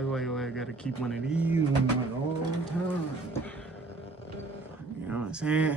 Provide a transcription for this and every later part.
That's why I gotta keep one of these on like all the time. You know what I'm saying?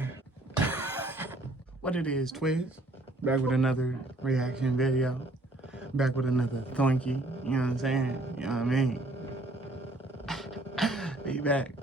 What it is, Twiz. Back with another reaction video. Back with another thonky. You know what I'm saying? You know what I mean? Be back.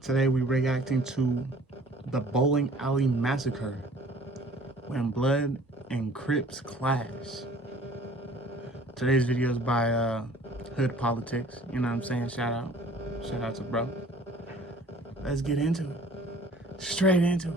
Today we reacting to the bowling alley massacre. When blood and Crips clash. Today's video is by Hood Politics. You know what I'm saying? Shout out to bro. Let's get into it. Straight into it.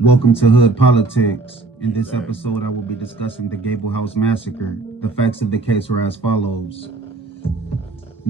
Welcome to Hood Politics. In this episode, I will be discussing the Gable House Massacre. The facts of the case are as follows.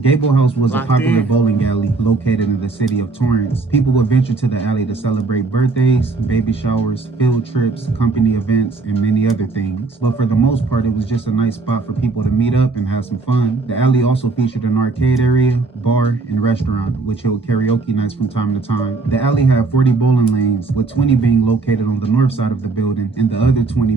Gable House was a popular bowling alley located in the city of Torrance. People would venture to the alley to celebrate birthdays, baby showers, field trips, company events, and many other things. But for the most part, it was just a nice spot for people to meet up and have some fun. The alley also featured an arcade area, bar, and restaurant, which held karaoke nights from time to time. The alley had 40 bowling lanes, with 20 being located on the north side of the building, and the other 20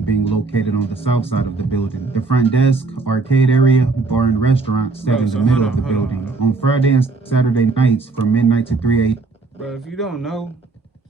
being located on the south side of the building. The front desk, arcade area, bar, and restaurant sat in the middle of the building. On Friday and Saturday nights from midnight to 3 a.m. Bro, if you don't know,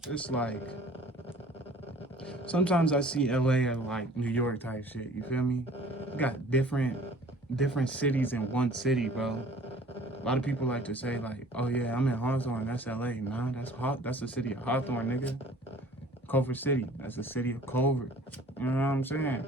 it's like sometimes I see LA as like New York type shit, you feel me? You got different cities in one city, bro. A lot of people like to say like, oh yeah, I'm in Hawthorne, that's LA. Nah, that's the city of Hawthorne, nigga. Culver City, that's the city of Culver. You know what I'm saying?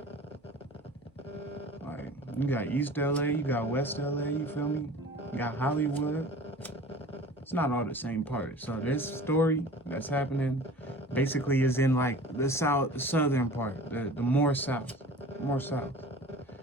Like, you got East LA, you got West LA, you feel me? You got Hollywood. It's not all the same part. So this story that's happening basically is in like the southern part, the more south,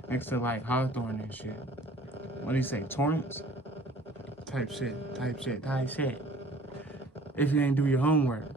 next to like Hawthorne and shit. What do you say, Torrance? Type shit. If you ain't do your homework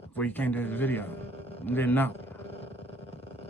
before you came to this video, then no.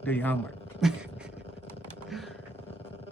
Do your homework.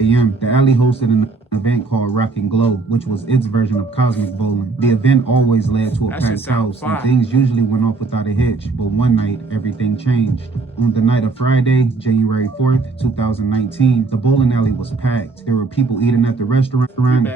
The alley hosted an event called Rock and Glow, which was its version of Cosmic Bowling. The event always led to a packed house, and things usually went off without a hitch, but one night, everything changed. On the night of Friday, January 4th, 2019, the bowling alley was packed. There were people eating at the restaurant,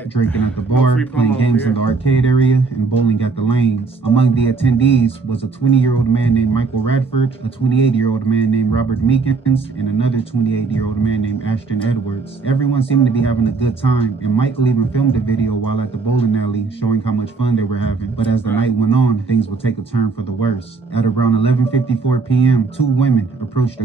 drinking at the bar, playing games in the arcade area, and bowling at the lanes. Among the attendees was a 20-year-old man named Michael Radford, a 28-year-old man named Robert Meekins, and another 28-year-old man named Ashton Edwards. Everyone seemed to be having a good time, and Michael even filmed a video while at the bowling alley showing how much fun they were having. But as the night went on, things would take a turn for the worse. At around 11:54 p.m., two women approached a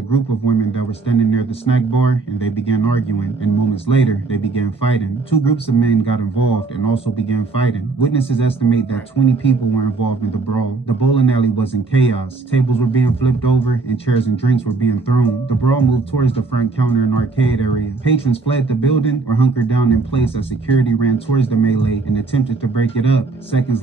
group of women that were standing near the snack bar, and they began arguing, and moments later, they began fighting. Two groups of men got involved and also began fighting. Witnesses estimate that 20 people were involved in the brawl. The bowling alley was in chaos. Tables were being flipped over, and chairs and drinks were being thrown. The brawl moved towards the front counter and arcade area. Patrons fled the building or hunkered down in place as security ran towards the melee and attempted to break it up. Seconds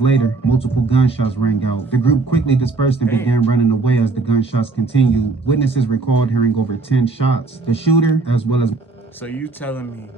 later, multiple gunshots rang out. The group quickly dispersed and began running away as the gunshots continued. Witnesses recalled hearing over 10 shots. The shooter, as well as... So you telling me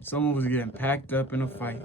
someone was getting packed up in a fight?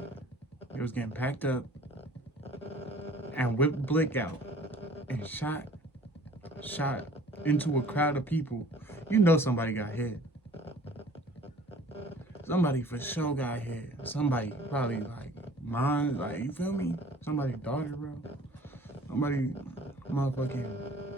It was getting packed up and whipped blick out and shot into a crowd of people. You know somebody got hit. Somebody for sure got hit. Somebody probably like mine, like, you feel me? Somebody's daughter, bro.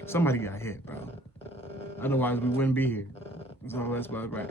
Somebody got hit, bro. Otherwise we wouldn't be here. So that's right.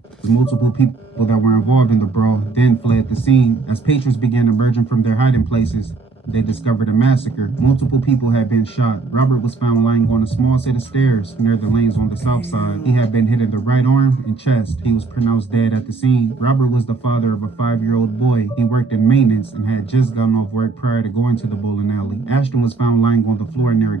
Multiple people that were involved in the brawl then fled the scene. As patrons began emerging from their hiding places, they discovered a massacre. Multiple people had been shot. Robert was found lying on a small set of stairs near the lanes on the south side. He had been hit in the right arm and chest. He was pronounced dead at the scene. Robert was the father of a 5-year-old boy. He worked in maintenance and had just gotten off work prior to going to the bowling alley. Ashton was found lying on the floor near a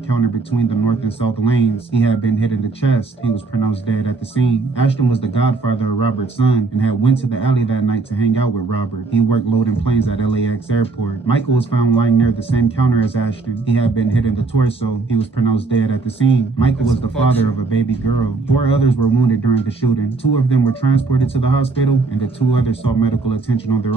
counter between the north and south lanes. He had been hit in the chest. He was pronounced dead at the scene. Ashton was the godfather of Robert's son and had went to the alley that night to hang out with Robert. He worked loading planes at LAX airport. Michael was found lying near the same counter as Ashton. He had been hit in the torso. He was pronounced dead at the scene. Michael was the father of a baby girl. 4 others were wounded during the shooting. 2 of them were transported to the hospital, and the 2 others sought medical attention on their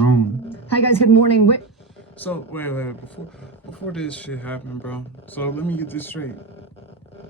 own. Hi guys, good morning. So wait, before this shit happened, bro. So let me get this straight.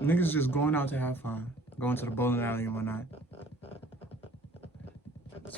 Niggas just going out to have fun. going to the bowling alley and whatnot.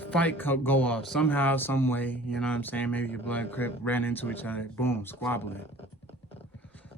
Fight go off somehow, some way, you know what I'm saying? Maybe your blood crip ran into each other, boom, squabbling.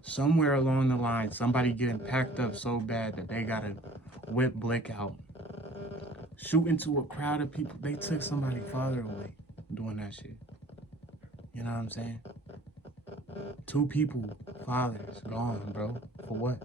Somewhere along the line, somebody getting packed up so bad that they gotta whip Blick out. Shoot into a crowd of people. They took somebody's father away doing that shit. You know what I'm saying? 2 people, fathers, gone, bro. For what?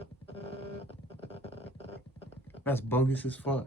That's bogus as fuck.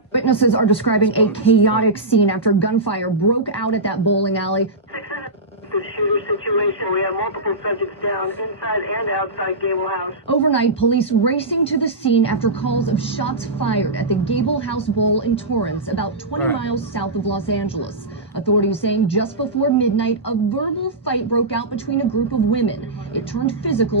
Witnesses are describing a chaotic scene after gunfire broke out at that bowling alley. The shooter situation. We have multiple subjects down inside and outside Gable House. Overnight, police racing to the scene after calls of shots fired at the Gable House Bowl in Torrance, about 20 miles south of Los Angeles. Authorities saying just before midnight, a verbal fight broke out between a group of women. It turned physical,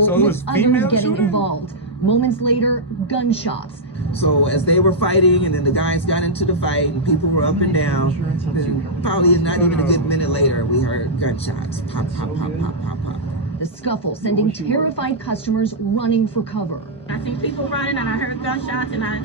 with others getting involved. Moments later, gunshots. So as they were fighting and then the guys got into the fight and people were up and down, then probably not even a good minute later, we heard gunshots. Pop, pop, pop, pop, pop, pop. The scuffle sending terrified customers running for cover. I seen people running and I heard gunshots and I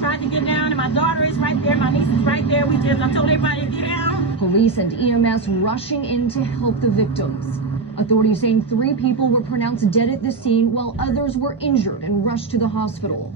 tried to get down and my daughter is right there, my niece is right there. I told everybody to get down. Police and EMS rushing in to help the victims. Authorities saying 3 people were pronounced dead at the scene while others were injured and rushed to the hospital.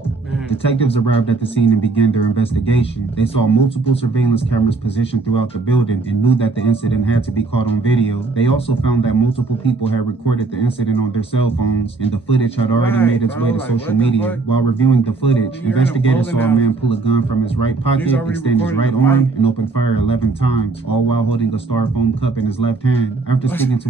Detectives arrived at the scene and began their investigation. They saw multiple surveillance cameras positioned throughout the building and knew that the incident had to be caught on video. They also found that multiple people had recorded the incident on their cell phones, and the footage had already made its way to social media. While reviewing the footage, investigators saw a man pull a gun from his right pocket, extend his right arm, and open fire 11 times, all while holding a styrofoam cup in his left hand. After speaking to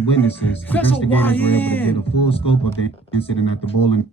witnesses, investigators were able to get a full scope of the incident at the bowling.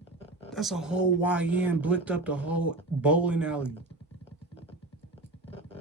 That's a whole YN blicked up the whole bowling alley.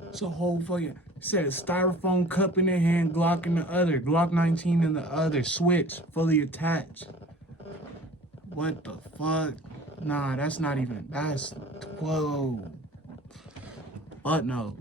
It's a whole fucking, said styrofoam cup in their hand, Glock in the other, Glock 19 in the other, switch, fully attached. What the fuck? Nah, that's not even, that's, whoa. Fuck no.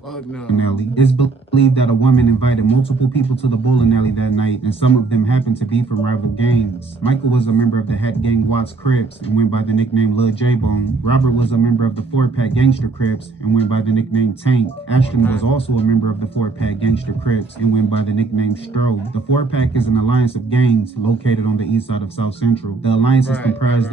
Fuck no. It's believed that a woman invited multiple people to the bowling alley that night, and some of them happened to be from rival gangs. Michael was a member of the Hat Gang Watts Crips and went by the nickname Lil J-Bone. Robert was a member of the 4-Pack Gangster Crips and went by the nickname Tank. Ashton was also a member of the 4-Pack Gangster Crips and went by the nickname Stro. The 4-Pack is an alliance of gangs located on the east side of South Central. The alliance is comprised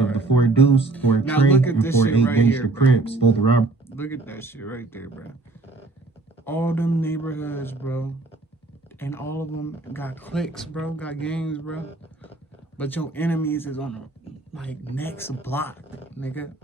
of the 4 Deuce, 4 Trey, and 4 8 Gangster Crips. Both Robert. Look at that shit right there, bro. All them neighborhoods, bro, and all of them got cliques, bro, got gangs, bro. But your enemies is on the, like, next block, nigga.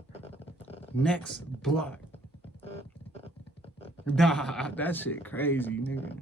Next block. Nah, that shit crazy, nigga.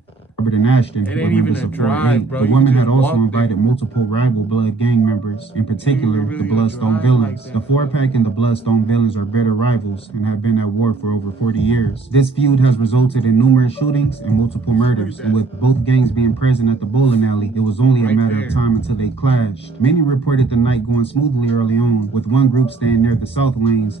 Robert and Ashton It ain't even a drive, bro. The woman had also invited multiple rival blood gang members, in particular the Bloodstone Villains. The 4-Pack and the Bloodstone Villains are bitter rivals and have been at war for over 40 years. This feud has resulted in numerous shootings and multiple murders, and with both gangs being present at the bowling alley, it was only a matter of time until they clashed. Many reported the night going smoothly early on, with one group staying near the south lanes.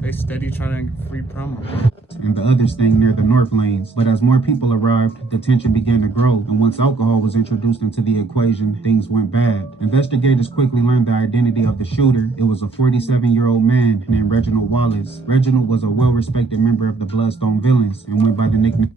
They steady trying to free promo. And the others staying near the north lanes. But as more people arrived, the tension began to grow, and once alcohol was introduced into the equation, things went bad. Investigators quickly learned the identity of the shooter. It was a 47-year-old man named Reginald Wallace. Reginald was a well-respected member of the Bloodstone Villains and went by the nickname.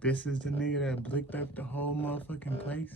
This is the nigga that blicked up the whole motherfucking place?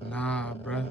Nah, bruh.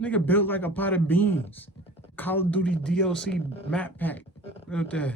Nigga built like a pot of beans. Call of Duty DLC map pack. Look at that.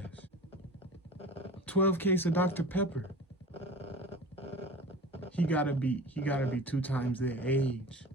12 case of Dr. Pepper. He gotta be 2 times their age.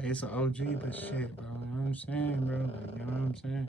Hey, it's an OG, but shit, bro. You know what I'm saying, bro? Like, you know what I'm saying?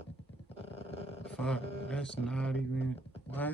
Fuck, that's not even, what?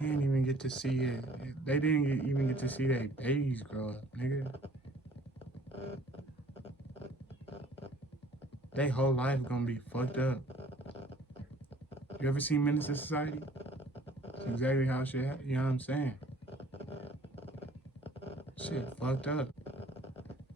He didn't even get to see it. They didn't even get to see their babies grow up, nigga. They whole life gonna be fucked up. You ever seen Menace to Society? It's exactly how shit, you know what I'm saying? Shit fucked up.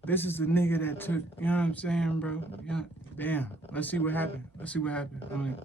This is the nigga that took, you know what I'm saying, bro? Yeah, damn. Let's see what happened. Let's see what happened. I mean,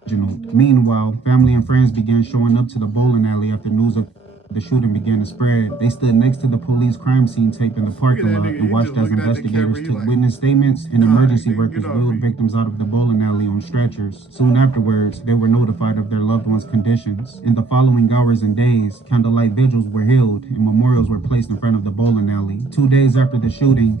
Meanwhile, family and friends began showing up to the bowling alley after news of the shooting began to spread. They stood next to the police crime scene tape in the parking lot and watched as investigators took witness statements and emergency workers wheeled victims out of the bowling alley on stretchers. Soon afterwards, they were notified of their loved ones' conditions. In the following hours and days, candlelight vigils were held and memorials were placed in front of the bowling alley. 2 days after the shooting,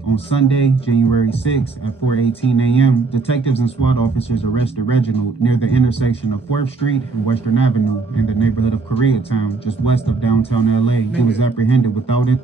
on Sunday, January 6 at 4:18 a.m., detectives and SWAT officers arrested Reginald near the intersection of 4th Street and Western Avenue in the neighborhood of Koreatown, just west of downtown LA. He was apprehended without it.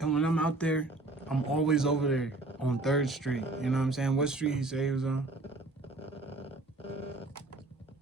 And when I'm out there, I'm always over there on 3rd Street. You know what I'm saying? What street he said he was on?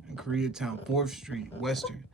In Koreatown, 4th Street, Western.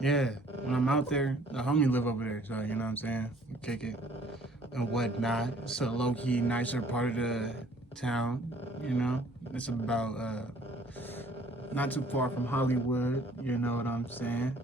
Yeah, when I'm out there, the homie live over there, so you know what I'm saying? We kick it and whatnot. It's a low-key, nicer part of the town, you know? It's about, not too far from Hollywood, you know what I'm saying?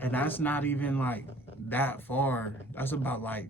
And that's not even like that far. That's about like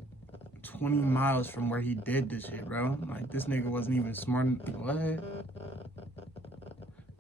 20 miles from where he did this shit, bro. Like this nigga wasn't even smart. What?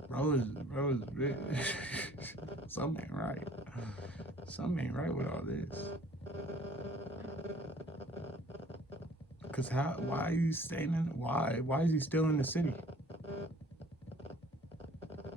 Bro is rich. Something ain't right. Something ain't right with all this. Cause why is he staying in, why is he still in the city?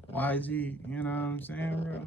Why is he, you know what I'm saying, bro?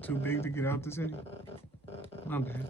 Too big to get out the city? My bad.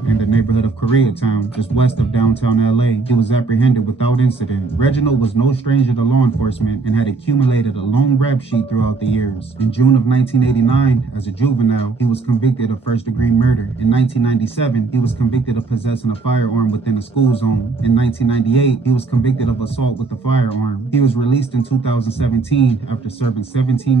In the neighborhood of Koreatown, just west of downtown LA, he was apprehended without incident. Reginald was no stranger to law enforcement and had accumulated a long rap sheet throughout the years. In June of 1989, as a juvenile, he was convicted of first-degree murder. In 1997, he was convicted of possessing a firearm within a school zone. In 1998, he was convicted of assault with a firearm. He was released in 2017 after serving 17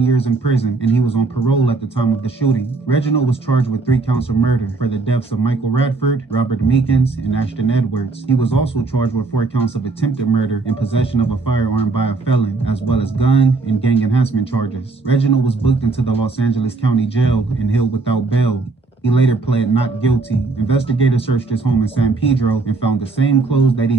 years in prison, and he was on parole at the time of the shooting. Reginald was charged with 3 counts of murder for the deaths of Michael Radford, Robert Meekins, and Ashton Edwards. He was also charged with 4 counts of attempted murder and possession of a firearm by a felon, as well as gun and gang enhancement charges. Reginald was booked into the Los Angeles County Jail and held without bail. He later pled not guilty. Investigators searched his home in San Pedro and found the same clothes that he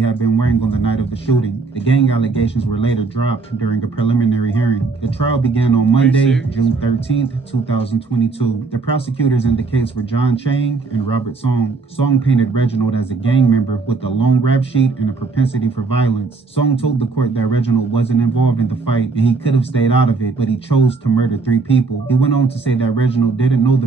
had been wearing on the night of the shooting. The gang allegations were later dropped during a preliminary hearing. The trial began on Monday, June 13th, 2022. The prosecutors in the case were John Chang and Robert Song. Song painted Reginald as a gang member with a long rap sheet and a propensity for violence. Song told the court that Reginald wasn't involved in the fight and he could have stayed out of it, but he chose to murder 3 people. He went on to say that Reginald didn't know the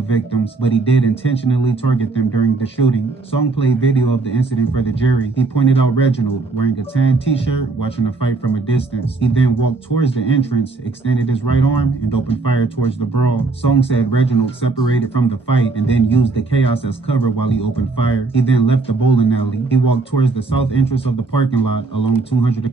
victims, but he did intentionally target them during the shooting. Song played video of the incident for the jury. He pointed out Reginald wearing a tan t-shirt, watching the fight from a distance. He then walked towards the entrance, extended his right arm, and opened fire towards the brawl. Song said Reginald separated from the fight and then used the chaos as cover while he opened fire. He then left the bowling alley. He walked towards the south entrance of the parking lot along 200.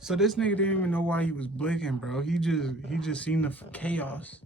So this nigga didn't even know why he was blicking, bro. He just seen the chaos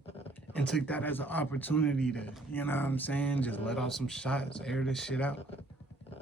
and took that as an opportunity to, you know what I'm saying, just let off some shots, air this shit out.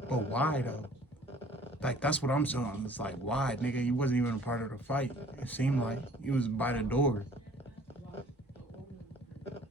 But why though? Like that's what I'm saying. It's like why, nigga? He wasn't even a part of the fight. It seemed like he was by the door.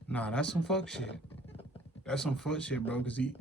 Nah, that's some fuck shit. That's some fuck shit, bro. Cause he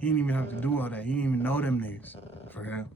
didn't even have to do all that. He didn't even know them niggas, for real.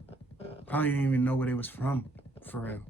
Probably didn't even know where they was from, for real.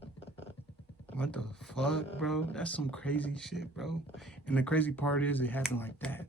What the fuck, bro? That's some crazy shit, bro. And the crazy part is it happened like that.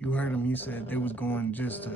You heard him, he said they was going just to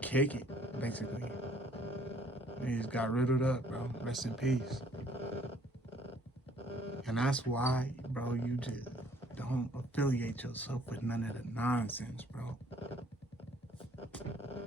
kick it, basically. They just got riddled up, bro. Rest in peace. And that's why, bro, you just don't affiliate yourself with none of the nonsense, bro.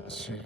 Shit.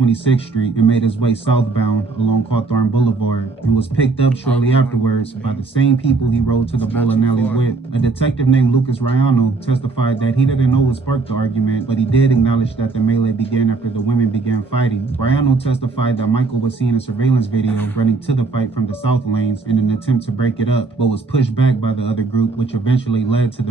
26th Street and made his way southbound along Cawthorn Boulevard and was picked up shortly afterwards by the same people he rode to the bowling alley with. A detective named Lucas Rayano testified that he didn't know what sparked the argument, but he did acknowledge that the melee began after the women began fighting. Rayano testified that Michael was seen in a surveillance video running to the fight from the south lanes in an attempt to break it up, but was pushed back by the other group, which eventually led to the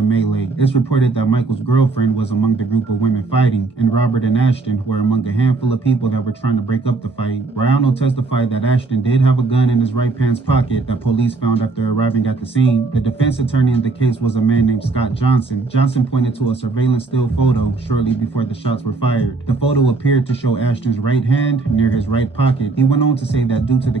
melee. It's reported that Michael's girlfriend was among the group of women fighting, and Robert and Ashton were among a handful of people that that were trying to break up the fight. Briano testified that Ashton did have a gun in his right pants pocket that police found after arriving at the scene. The defense attorney in the case was a man named Scott Johnson. Johnson pointed to a surveillance still photo shortly before the shots were fired. The photo appeared to show Ashton's right hand near his right pocket. He went on to say that due to the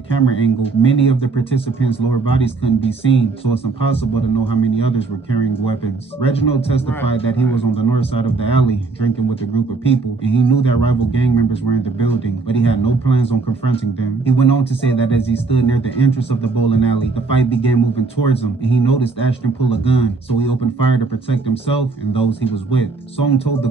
camera angle, many of the participants' lower bodies couldn't be seen, so it's impossible to know how many others were carrying weapons. Reginald testified that he was on the north side of the alley drinking with a group of people, and he knew that rival gang members were in the building, but he had no plans on confronting them. He went on to say that as he stood near the entrance of the bowling alley, the fight began moving towards him, and he noticed Ashton pull a gun, so he opened fire to protect himself and those he was with. Song told the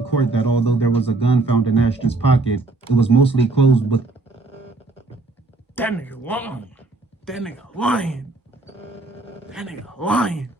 court that although there was a gun found in Ashton's pocket, it was mostly closed but that nigga lying. That nigga lying. That nigga lying.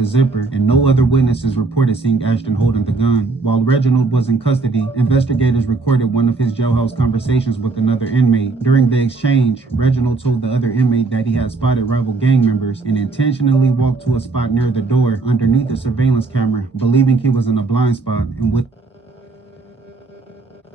the zipper, and no other witnesses reported seeing Ashton holding the gun. While Reginald was in custody, investigators recorded one of his jailhouse conversations with another inmate. During the exchange, Reginald told the other inmate that he had spotted rival gang members and intentionally walked to a spot near the door underneath the surveillance camera, believing he was in a blind spot and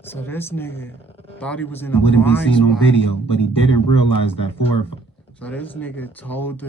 So this nigga thought he was in a wouldn't be blind seen on spot. video, but he didn't realize that So this nigga told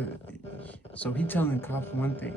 so he telling cops one thing,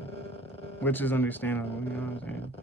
which is understandable, you know what I'm saying?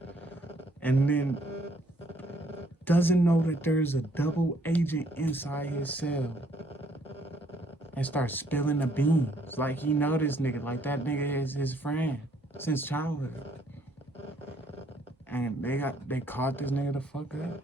And then doesn't know that there's a double agent inside his cell and starts spilling the beans. Like he know this nigga, like that nigga is his friend since childhood. And they caught this nigga the fuck up.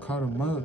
Caught him up.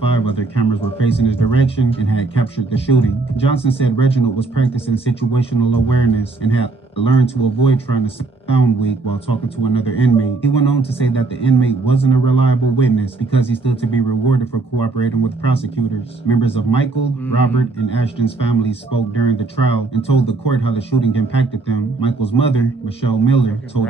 5 other cameras were facing his direction and had captured the shooting. Johnson said Reginald was practicing situational awareness and had learned to avoid trying to sound weak while talking to another inmate. He went on to say that the inmate wasn't a reliable witness because he stood to be rewarded for cooperating with prosecutors. Members of Michael, Robert, and Ashton's families spoke during the trial and told the court how the shooting impacted them. Michael's mother, Michelle Miller, told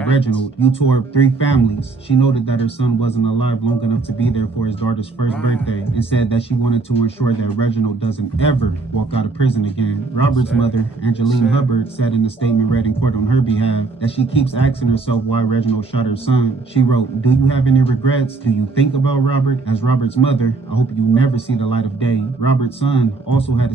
Reginald, "You tore up 3 families." She noted that her son wasn't alive long enough to be there for his daughter's first birthday and said that she wanted to ensure that Reginald doesn't ever walk out of prison again. Robert's mother, Angeline Hubbard, said in a statement read in court on her behalf that she keeps asking herself why Reginald shot her son. She wrote, "Do you have any regrets? Do you think about Robert? As Robert's mother, I hope you never see the light of day." Robert's son also had a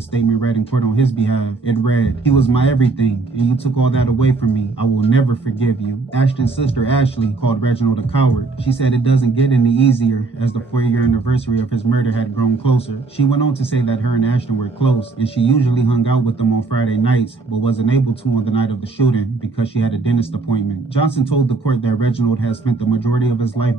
statement read in court on his behalf. It read, "He was my everything, and you took all that away from me. I will never forgive you." Ashton's sister, Ashley, called Reginald a coward. She said it doesn't get any easier as the 4-year anniversary of his murder had grown closer. She went on to say that her and Ashton were close, and she usually hung out with them on Friday nights, but wasn't able to on the night of the shooting because she had a dentist appointment. Johnson told the court that Reginald has spent the majority of his life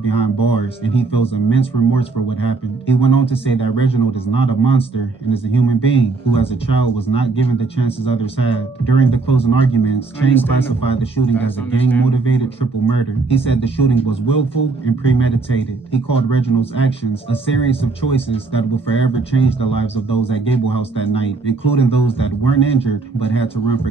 behind bars, and he feels immense remorse for what happened. He went on to say that Reginald is not a monster and is a human being who as a child was not given the chances others had. During the closing arguments, Chang classified the shooting as a gang-motivated triple murder. He said the shooting was willful and premeditated. He called Reginald's actions a series of choices that will forever change the lives of those at Gable House that night, including those that weren't injured but had to run for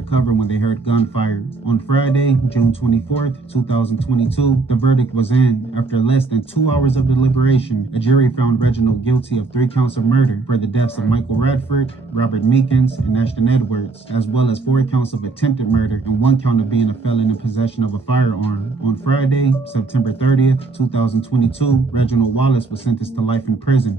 cover when they heard gunfire. On Friday, June 24th, 2022, the verdict was in. After less than 2 hours of deliberation, a jury found Reginald guilty of 3 counts of murder for the deaths of Michael Radford, Robert Meekins, and Ashton Edwards, as well as 4 counts of attempted murder and 1 count of being a felon in possession of a firearm. On Friday, September 30th, 2022, Reginald Wallace was sentenced to life in prison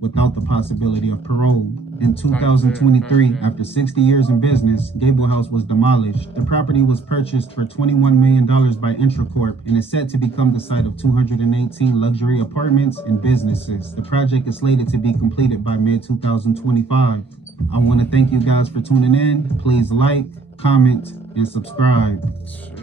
without the possibility of parole. In 2023, after 60 years in business, Gable House was demolished. The property was purchased for $21 million by Intracorp and is set to become the site of 218 luxury apartments and businesses. The project is slated to be completed by mid-2025. I want to thank you guys for tuning in. Please like, comment, and subscribe. Shit.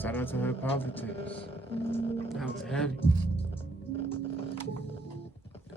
Shout out to her politics. That was heavy.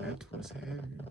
That was heavy.